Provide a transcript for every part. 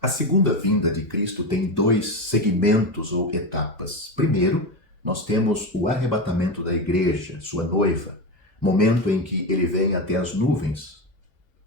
A segunda vinda de Cristo tem dois segmentos ou etapas. Primeiro, nós temos o arrebatamento da igreja, sua noiva, momento em que ele vem até as nuvens.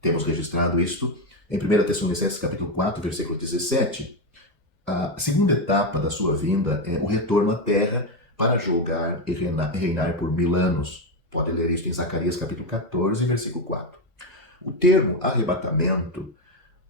Temos registrado isto em 1 Tessalonicenses capítulo 4, versículo 17. A segunda etapa da sua vinda é o retorno à terra para julgar e reinar por 1000 anos. Pode ler isto em Zacarias capítulo 14, versículo 4. O termo arrebatamento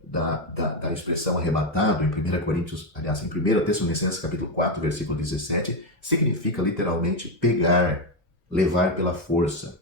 da expressão arrebatado em 1 Tessalonicenses capítulo 4, versículo 17, significa literalmente pegar, levar pela força.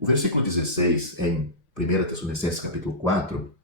O versículo 16, em 1 Tessalonicenses capítulo 4,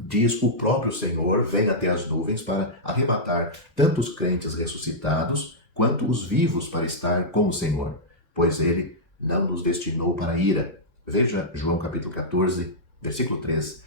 diz: o próprio Senhor vem até as nuvens para arrebatar tanto os crentes ressuscitados quanto os vivos para estar com o Senhor, pois ele não nos destinou para a ira. Veja João capítulo 14, versículo 3.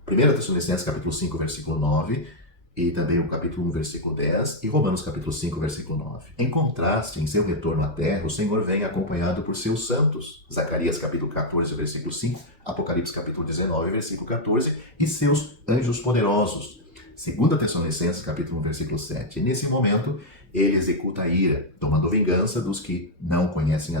1 Tessalonicenses capítulo 5, versículo 9, e também o capítulo 1, versículo 10, e Romanos capítulo 5, versículo 9. Em contraste, em seu retorno à terra, o Senhor vem acompanhado por seus santos. Zacarias capítulo 14, versículo 5, Apocalipse capítulo 19, versículo 14, e seus anjos poderosos. 2 Tessalonicenses capítulo 1, versículo 7. E nesse momento, ele executa a ira, tomando vingança dos que não conhecem a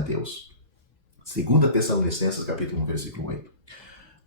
Deus. 2 Tessalonicenses capítulo 1, versículo 8.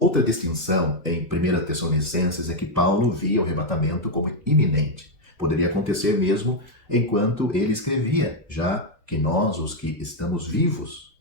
Outra distinção em 1 Tessalonicenses é que Paulo via o arrebatamento como iminente. Poderia acontecer mesmo enquanto ele escrevia, já que nós, os que estamos vivos,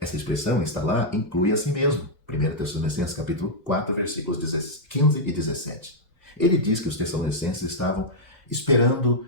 essa expressão está lá, inclui a si mesmo. 1 Tessalonicenses capítulo 4, versículos 15 e 17. Ele diz que os tessalonicenses estavam esperando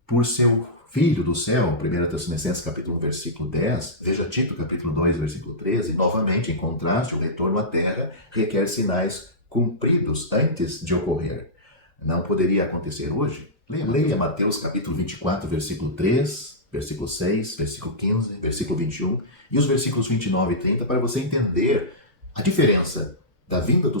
por seu Filho do céu, 1 Tessalonicenses capítulo 1, versículo 10, veja Tito capítulo 2, versículo 13, novamente, em contraste, o retorno à terra requer sinais cumpridos antes de ocorrer. Não poderia acontecer hoje? Leia Mateus capítulo 24, versículo 3, versículo 6, versículo 15, versículo 21 e os versículos 29 e 30 para você entender a diferença da vinda do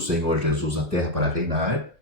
Senhor Jesus à terra para reinar.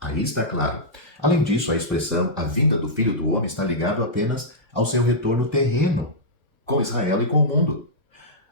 Aí está claro. Além disso, a expressão a vinda do Filho do Homem está ligada apenas ao seu retorno terreno, com Israel e com o mundo.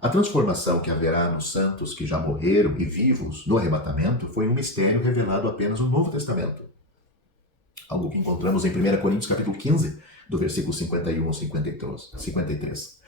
A transformação que haverá nos santos que já morreram e vivos no arrebatamento foi um mistério revelado apenas no Novo Testamento. Algo que encontramos em 1 Coríntios capítulo 15, do versículo 51 ao 53.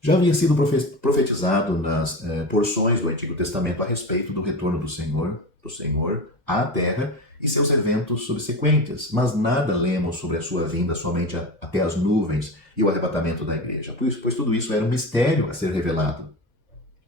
Já havia sido profetizado nas porções do Antigo Testamento a respeito do retorno do Senhor à terra e seus eventos subsequentes, mas nada lemos sobre a sua vinda somente até as nuvens e o arrebatamento da igreja, pois tudo isso era um mistério a ser revelado.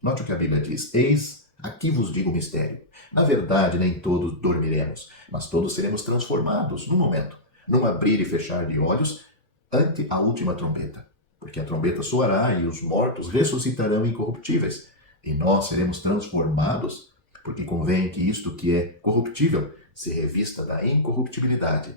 Note o que a Bíblia diz: eis, aqui vos digo o mistério. Na verdade, nem todos dormiremos, mas todos seremos transformados num momento, num abrir e fechar de olhos, ante a última trombeta. Porque a trombeta soará e os mortos ressuscitarão incorruptíveis, e nós seremos transformados, porque convém que isto que é corruptível se revista da incorruptibilidade,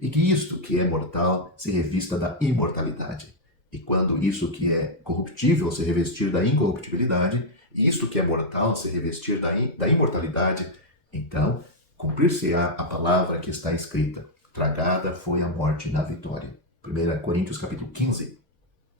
e que isto que é mortal se revista da imortalidade. E quando isso que é corruptível se revestir da incorruptibilidade, e isto que é mortal se revestir da imortalidade, então cumprir-se-á a palavra que está escrita: tragada foi a morte na vitória. 1 Coríntios capítulo 15,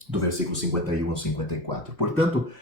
do versículo 51 ao 54. Portanto,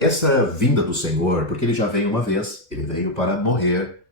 essa vinda do Senhor, porque ele já veio uma vez, ele veio para morrer,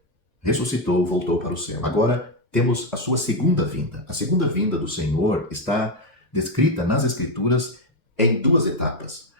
ressuscitou, voltou para o céu. Agora temos a sua segunda vinda. A segunda vinda do Senhor está descrita nas Escrituras em duas etapas.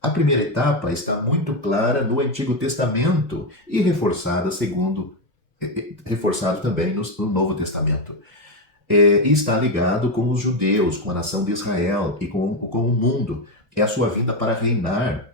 A primeira etapa está muito clara no Antigo Testamento e reforçado também no Novo Testamento. E está ligado com os judeus, com a nação de Israel e com o mundo. É a sua vinda para reinar.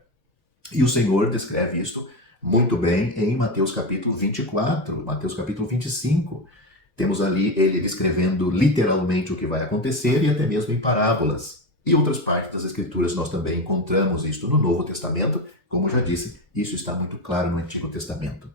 E o Senhor descreve isto muito bem em Mateus capítulo 24, Mateus capítulo 25. Temos ali ele descrevendo literalmente o que vai acontecer e até mesmo em parábolas. E outras partes das Escrituras nós também encontramos isto no Novo Testamento. Como já disse, isso está muito claro no Antigo Testamento.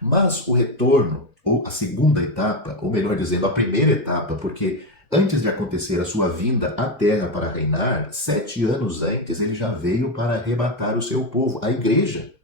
Mas o retorno, ou a segunda etapa, ou melhor dizendo, a primeira etapa, porque antes de acontecer a sua vinda à terra para reinar, 7 anos antes, ele já veio para arrebatar o seu povo, a igreja,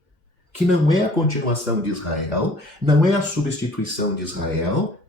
que não é a continuação de Israel, não é a substituição de Israel.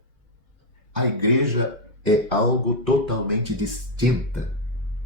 A igreja é algo totalmente distinta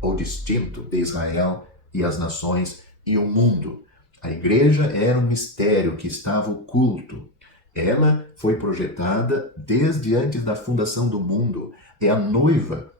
ou distinto de Israel e as nações e o mundo. A igreja era um mistério que estava oculto. Ela foi projetada desde antes da fundação do mundo. É a noiva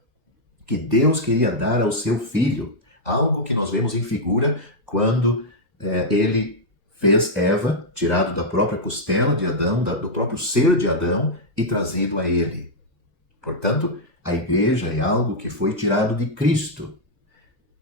que Deus queria dar ao seu filho. Algo que nós vemos em figura quando ele fez Eva, tirado da própria costela de Adão, do próprio ser de Adão, e trazido a ele. Portanto, a igreja é algo que foi tirado de Cristo.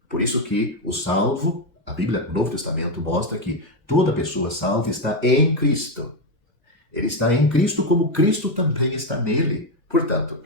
Por isso que o salvo, a Bíblia, o Novo Testamento mostra que toda pessoa salva está em Cristo. Ele está em Cristo como Cristo também está nele. Portanto,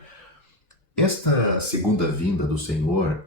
esta segunda vinda do Senhor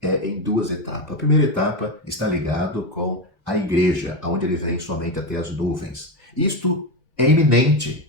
é em duas etapas. A primeira etapa está ligado com a igreja, onde ele vem somente até as nuvens. Isto é iminente.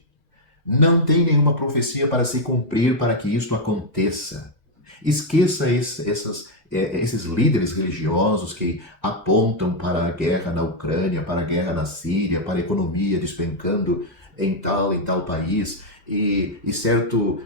Não tem nenhuma profecia para se cumprir para que isto aconteça. Esqueça esses líderes religiosos que apontam para a guerra na Ucrânia, para a guerra na Síria, para a economia despencando em tal país, e certo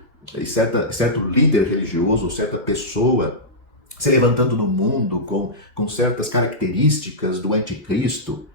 líder religioso, certa pessoa se levantando no mundo com certas características do anticristo.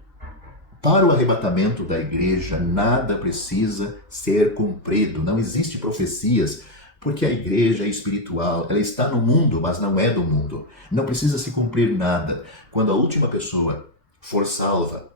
Para o arrebatamento da igreja, nada precisa ser cumprido. Não existe profecias, porque a igreja é espiritual. Ela está no mundo, mas não é do mundo. Não precisa se cumprir nada. Quando a última pessoa for salva,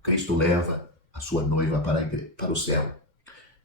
Cristo leva a sua noiva para o céu.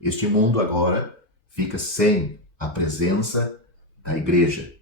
Este mundo agora fica sem a presença da igreja.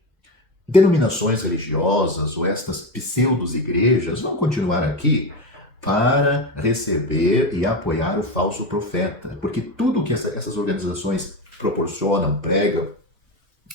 Denominações religiosas ou estas pseudo-igrejas vão continuar aqui para receber e apoiar o falso profeta. Porque tudo que essas organizações proporcionam, pregam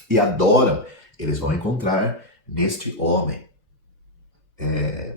e adoram, eles vão encontrar neste homem.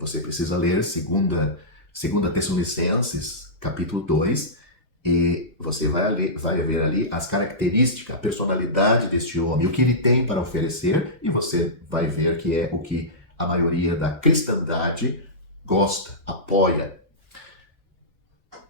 Você precisa ler 2 Tessalonicenses, capítulo 2, e você vai ver ali as características, a personalidade deste homem, o que ele tem para oferecer, e você vai ver que é o que a maioria da cristandade gosta, apoia.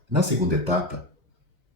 Na segunda etapa,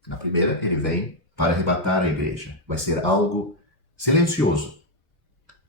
na primeira, ele vem para arrebatar a igreja. Vai ser algo silencioso.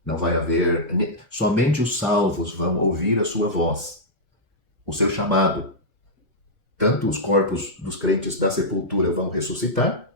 Não vai haver... Somente os salvos vão ouvir a sua voz, o seu chamado. Tanto os corpos dos crentes da sepultura vão ressuscitar,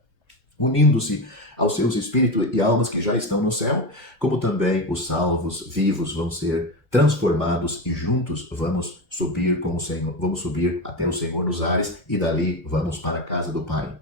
unindo-se aos seus espíritos e almas que já estão no céu, como também os salvos vivos vão ser transformados e juntos vamos subir com o Senhor, vamos subir até o Senhor nos ares e dali vamos para a casa do Pai.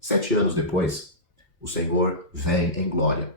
7 anos depois, o Senhor vem em glória,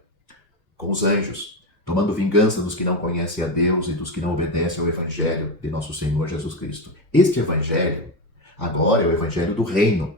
com os anjos, tomando vingança dos que não conhecem a Deus e dos que não obedecem ao Evangelho de nosso Senhor Jesus Cristo. Este Evangelho agora é o Evangelho do Reino,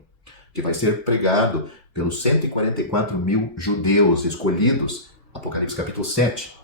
que vai ser pregado pelos 144 mil judeus escolhidos, Apocalipse capítulo 7.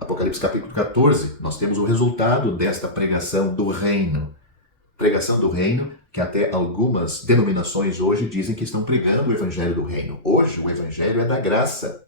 Apocalipse capítulo 14, nós temos o resultado desta pregação do reino. Pregação do reino, que até algumas denominações hoje dizem que estão pregando o Evangelho do reino. Hoje o Evangelho é da graça,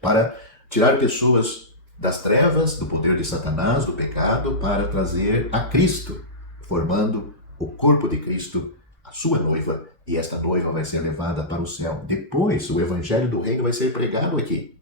para tirar pessoas das trevas, do poder de Satanás, do pecado, para trazer a Cristo, formando o corpo de Cristo, a sua noiva, e esta noiva vai ser levada para o céu. Depois, o Evangelho do Reino vai ser pregado aqui.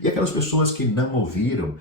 E aquelas pessoas que não ouviram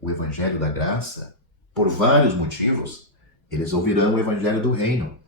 o Evangelho da graça, por vários motivos, eles ouvirão o Evangelho do Reino.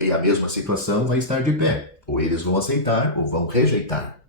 E a mesma situação vai estar de pé. Ou eles vão aceitar, ou vão rejeitar.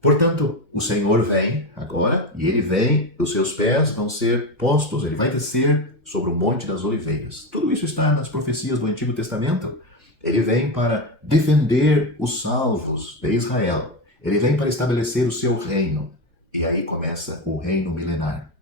Portanto, o Senhor vem agora, e ele vem, os seus pés vão ser postos, ele vai descer sobre o Monte das Oliveiras. Tudo isso está nas profecias do Antigo Testamento. Ele vem para defender os salvos de Israel. Ele vem para estabelecer o seu reino. E aí começa o reino milenar.